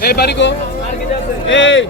এই বাড়িগো এই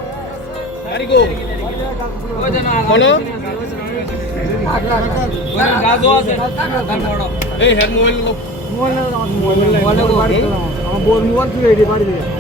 বাড়িগো কোন এই হ্যাঁ মোবাইল লোক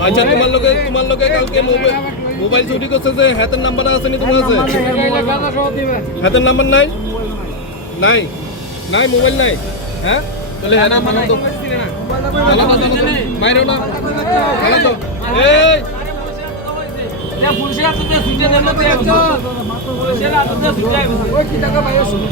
আচ্ছা তোমার লোকে কালকে মোবাইল চুরি করছে যে হাতের নাম্বার আছে নি তোমার কাছে হাতের নাম্বার নাই নাই নাই মোবাইল নাই হ্যাঁ তাহলে হ্যাঁ নাম্বার তো মাইরো না খেলা তো এই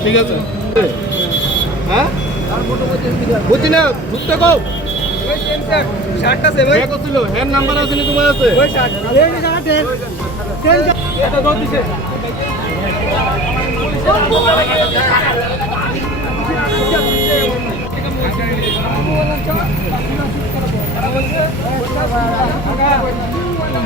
ঠিক আছে হ্যাঁ বুঝছি না বুঝতে কও হ্যাঁ নাম্বার আছে নি তোমার আছে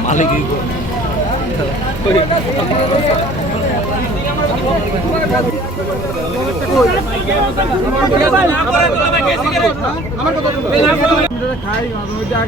মালিক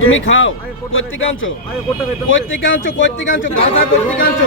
তুমি খাও কোথেকে আনছো গাঁজা কোথেকে আনছো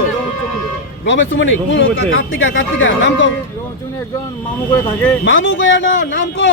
রমেশ সুমনি কার্তিকা নাম কো মামু কয়া না নাম কো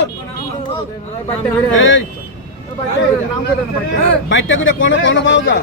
বাইকটা করে কোন পাও যা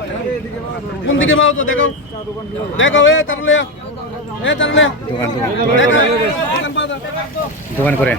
কোন দিকে পাও তো দেখো তাহলে দোকান করে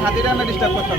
সাথীরা না ডিস্টার্ব করতাম